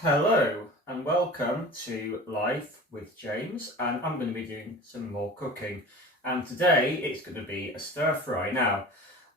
Hello and welcome to Life with James, and I'm going to be doing some more cooking, and today it's going to be a stir fry. Now,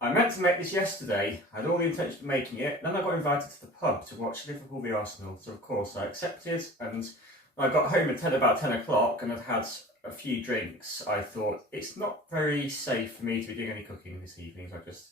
I meant to make this yesterday. I had all the intention of making it, then I got invited to the pub to watch Liverpool v Arsenal, so of course I accepted, and when I got home at about 10 o'clock and I'd had a few drinks, I thought it's not very safe for me to be doing any cooking this evening, so I just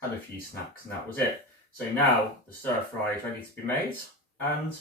had a few snacks and that was it. So now the stir fry is ready to be made, and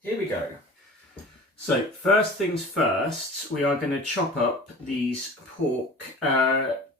here we go. So first things first, we are going to chop up these pork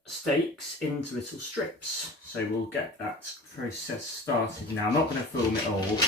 steaks into little strips. So we'll get that process started now. I'm not going to film it all,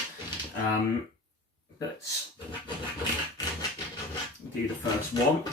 but do the first one.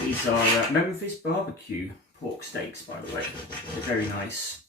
These are Memphis barbecue pork steaks, by the way. They're very nice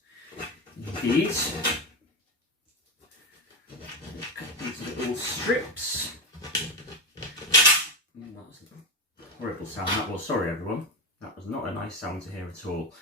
indeed. Cut these little strips. That was a horrible sound that was. Sorry everyone. That was not a nice sound to hear at all.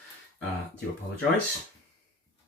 Do apologise.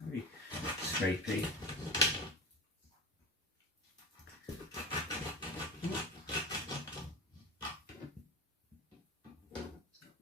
Very scrapey.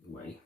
Way.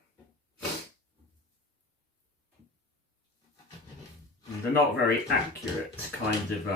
And they're not very accurate kind of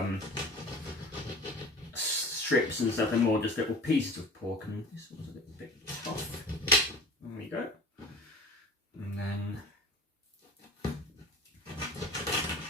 strips and stuff, and more just little pieces of pork, and this one's a little bit tough. There we go. And then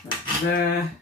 that's there.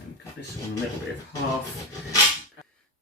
And cut this one a little bit in half.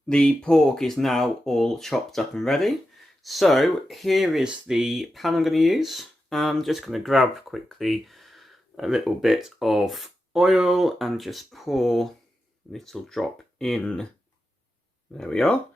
The pork is now all chopped up and ready. So here is the pan I'm going to use. I'm just going to grab quickly a little bit of oil and just pour a little drop in. There we are.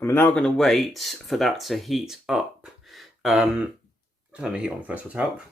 And we're now going to wait for that to heat up. Turn the heat on first would help.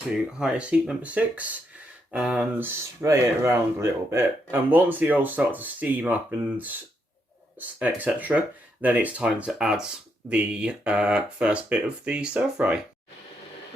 To highest heat, number 6. And spray it around a little bit. And once the oil starts to steam up and etc., then it's time to add the first bit of the stir fry.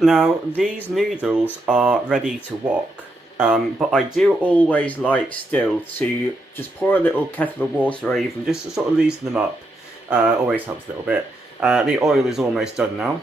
Now, these noodles are ready to wok. But I do always like still to just pour a little kettle of water over them just to sort of loosen them up. Always helps a little bit. The oil is almost done now.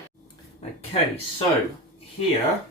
Okay, so here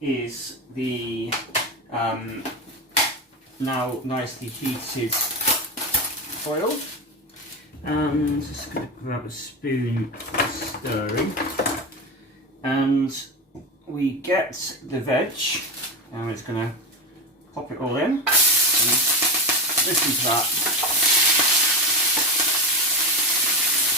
is the now nicely heated oil. And just going to grab a spoon for stirring. And we get the veg. And we're just going to pop it all in and listen to that.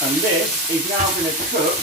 And this is now going to cook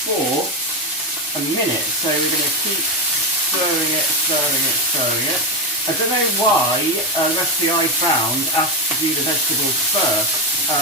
for a minute. So we're going to keep stirring it, stirring it, stirring it. I don't know why a recipe I found asked to do the vegetables first.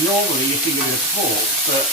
Normally you think of it as pork, but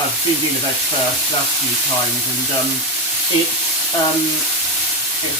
I've been doing the veg first the last few times, and it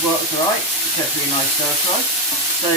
works alright. It gets really nice stir fry. So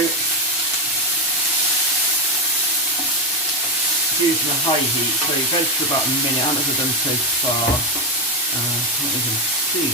using a high heat, so veg for about a minute. How much have I done so far? Can't even see.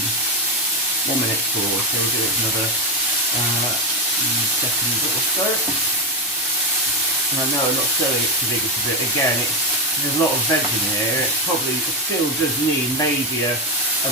1 minute forward, so we'll do it another second or so. And I know I'm not stirring it too big a bit. Again, there's a lot of veg in here. It still does need maybe a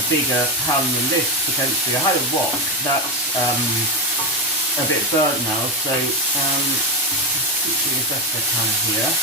bigger pan than this potentially. I had a wok that's a bit burnt now, so keep doing the best I can here.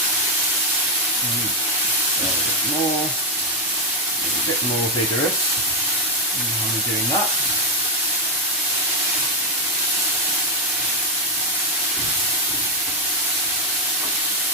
A bit more vigorous. How am I doing that?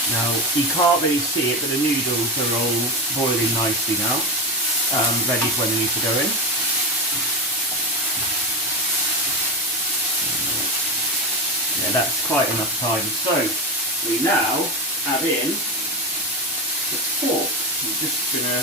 Now you can't really see it, but the noodles are all boiling nicely now. Ready for when they need to go in. Yeah, that's quite enough time. So we now add in the pork. I'm just gonna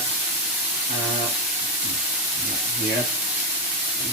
here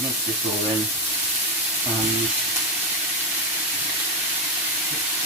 mix this all in and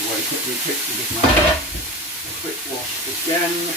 away quickly with my quick wash again.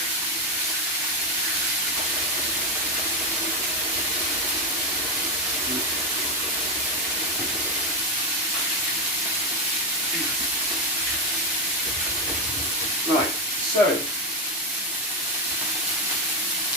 So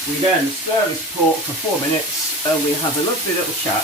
we then stir this pork for 4 minutes and we have a lovely little chat.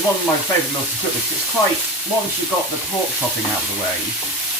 One of my favourite meals to cook, it's quite, once you've got the pork chopping out of the way,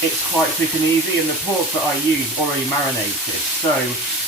it's quite quick and easy, and the pork that I use already marinated, so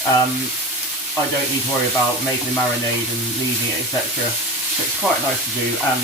I don't need to worry about making the marinade and leaving it, etc. So it's quite nice to do, and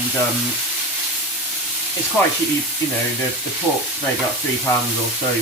it's quite cheap. You know, the pork's maybe about £3 or so,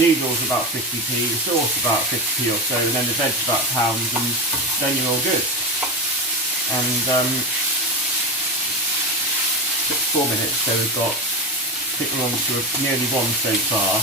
noodles about 50p, the sauce about 50p or so, and then the veg's about £1, and then you're all good. And 4 minutes, so we've got, I think we're on to nearly 1 so far.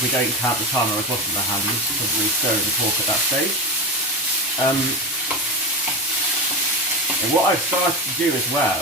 We don't count the time I was washing my hands because we're stirring the pork at that stage. And what I've started to do as well,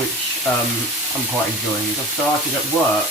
which I'm quite enjoying, is I've started at work.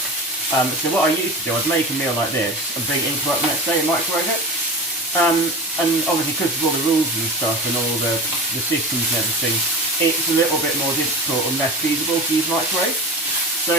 So what I used to do, I'd make a meal like this and bring it into work the next day and microwave it. And obviously because of all the rules and stuff and all the systems and everything, it's a little bit more difficult and less feasible to use microwave. So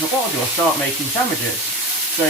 what I'll do, I'll start making sandwiches. So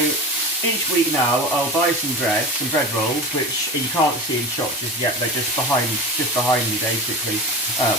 each week now I'll buy some bread rolls, which you can't see in shop just yet. They're just behind me basically.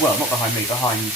Well, not behind me, behind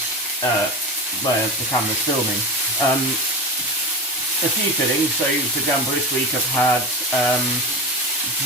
where the camera's filming. A few fillings. So for example, this week I've had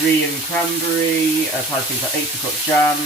brie and cranberry. I've had things like apricot jam.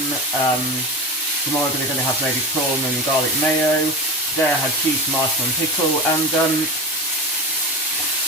Tomorrow we're going to have maybe prawn and garlic mayo. There I had cheese, tomato and pickle, and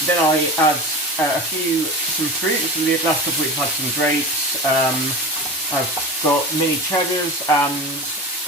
then I add some fruit. So the last couple of weeks I've had some grapes. I've got mini cheddars, and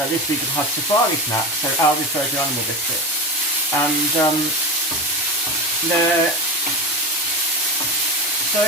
this week I've had safari snacks, so Aldi's Virgin Animal biscuits, and they're so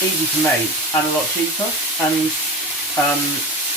easy to make and a lot cheaper, and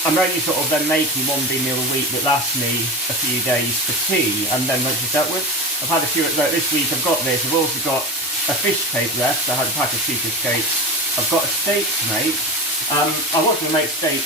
I'm only sort of then making one big meal a week that lasts me a few days for tea, and then once it's dealt with. I've had a few, like this week I've got this, I've also got a fish cake left. I had a pack of 2 fish cakes. I've got a steak to make. I was going to make steak,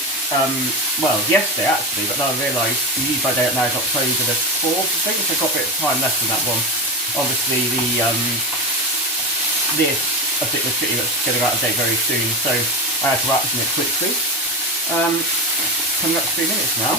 well, yesterday actually, but then I realised the use by date now is October the 4th, I think, so I've got a bit of time left on that one. Obviously this, I think the city that's getting out of date very soon, so I had to action it quickly. Coming up to 3 minutes now.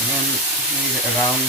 And then move it around.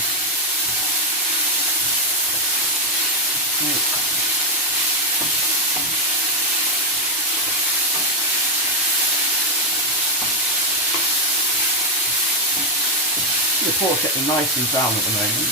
The pork's getting nice and brown at the moment.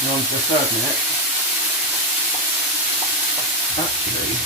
And on to the 3rd minute. Actually,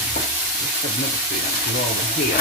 let's have another screen actually while we're here.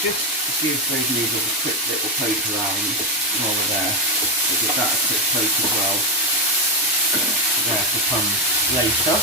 Just to give those noodles a quick little poke around while we're there. We'll give that a quick poke as well. There to come later.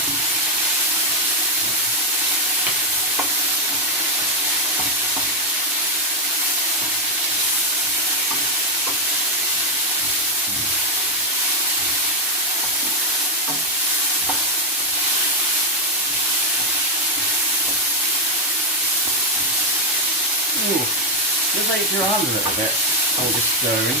Ooh, just ache your hand a little bit, all this stirring.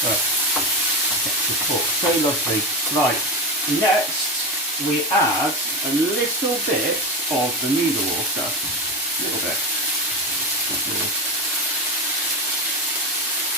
But, the pork, so lovely. Right, next we add a little bit of the noodle water. A little bit.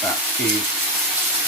That is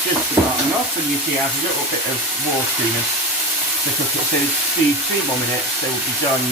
just about enough, and you see it has a little bit of wateriness to cook it. So these 3 more minutes, they will be done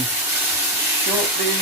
shortly.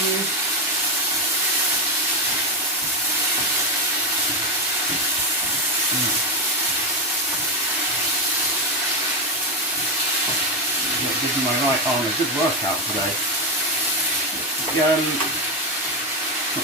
Not giving my right arm a good workout today.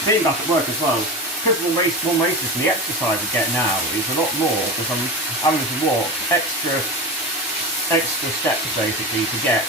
Being back at work as well, because one wastage and the exercise I get now is a lot more, because I'm having to walk extra steps basically to get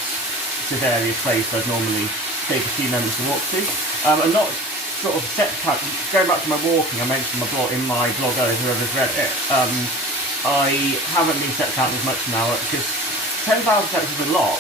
to various places I'd normally take a few moments to walk to. I'm not sort of set out, going back to my walking, I mentioned in my blog earlier, whoever's read it, I haven't been stepped out as much now, because 10,000 steps is a lot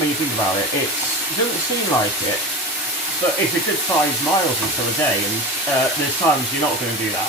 when you think about it. It doesn't seem like it, but it's a good 5 miles or so a day, and there's times you're not going to do that.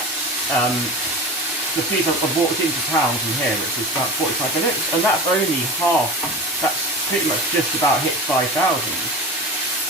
The piece I've walked into town from here, which is about 45 minutes, and that's only half, that's pretty much just about hit 5,000.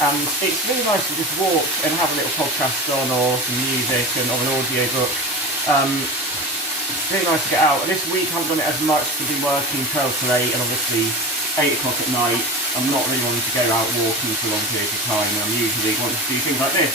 And it's really nice to just walk and have a little podcast on, or some music, and or an audio book. It's really nice to get out. And this week I haven't done it as much because I've been working till late, and obviously 8 o'clock at night, I'm not really wanting to go out walking for long periods of time, and I'm usually wanting to do things like this.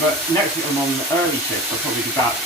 But next week I'm on early shift, I'll probably be back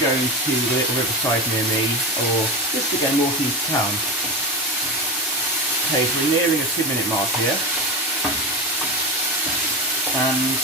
going to the little riverside near me, or just again walking to town. Okay, so we're nearing a 2-minute mark here. And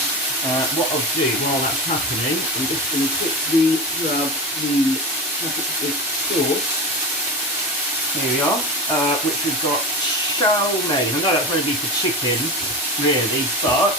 what I'll do while that's happening, I'm just going to quickly grab the packet of sauce. Here we are, which we've got chow mein. I know that's going to be for chicken, really, but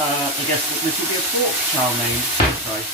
I guess this will be a pork chow mein. Sorry.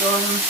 Done.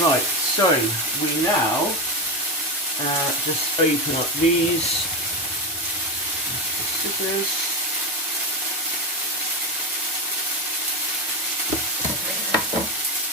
Right, so we now just open up these scissors.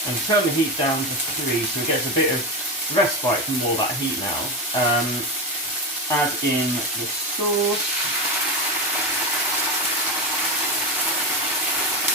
And turn the heat down to 3 so it gets a bit of respite from all that heat now. Add in the sauce.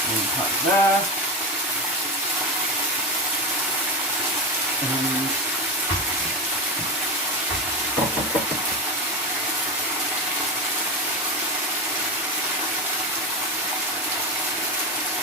And cut there. And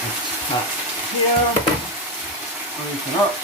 let's pack here. Open up,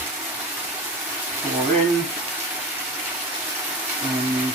pour in, and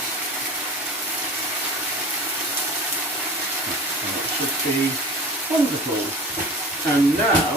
it should be wonderful. And now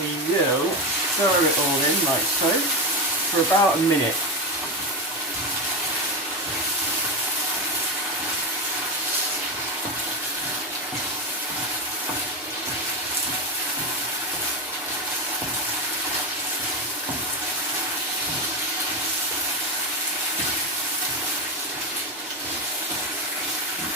we will stir it all in like so for about a minute.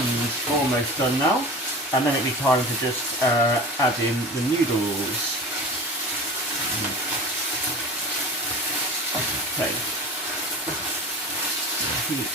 It's almost done now, and then it'll be time to just add in the noodles. Okay, heat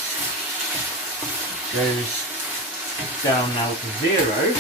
goes down now to 0.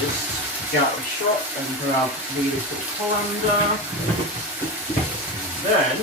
Just get out a shot and grab the little colander. Then,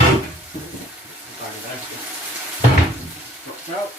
dropped out.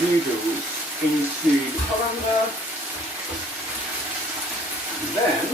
Noodles into the colander, then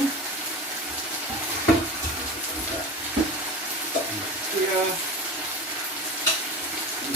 here,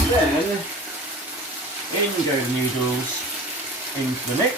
then in go the noodles into the mix.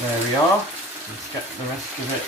There we are, Let's get the rest of it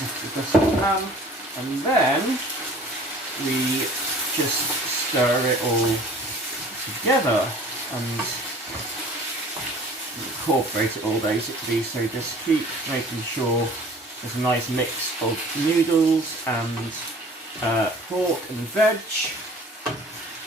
into the pan, and then we just stir it all together and incorporate it all basically. So just keep making sure there's a nice mix of noodles and pork and veg.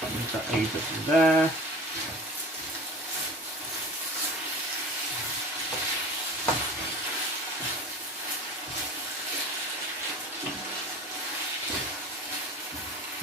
Move that over to there.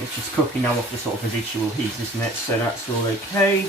It's just cooking now off the sort of residual heat, isn't it? So that's all okay.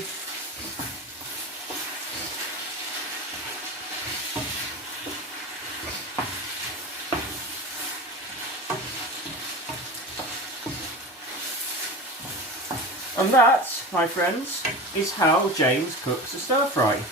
And that, my friends, is how James cooks a stir fry.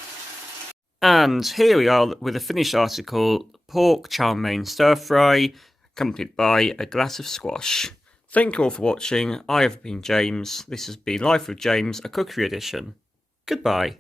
And here we are with a finished article, pork chow mein stir fry, accompanied by a glass of squash. Thank you all for watching. I have been James. This has been Life with James, a cookery edition. Goodbye.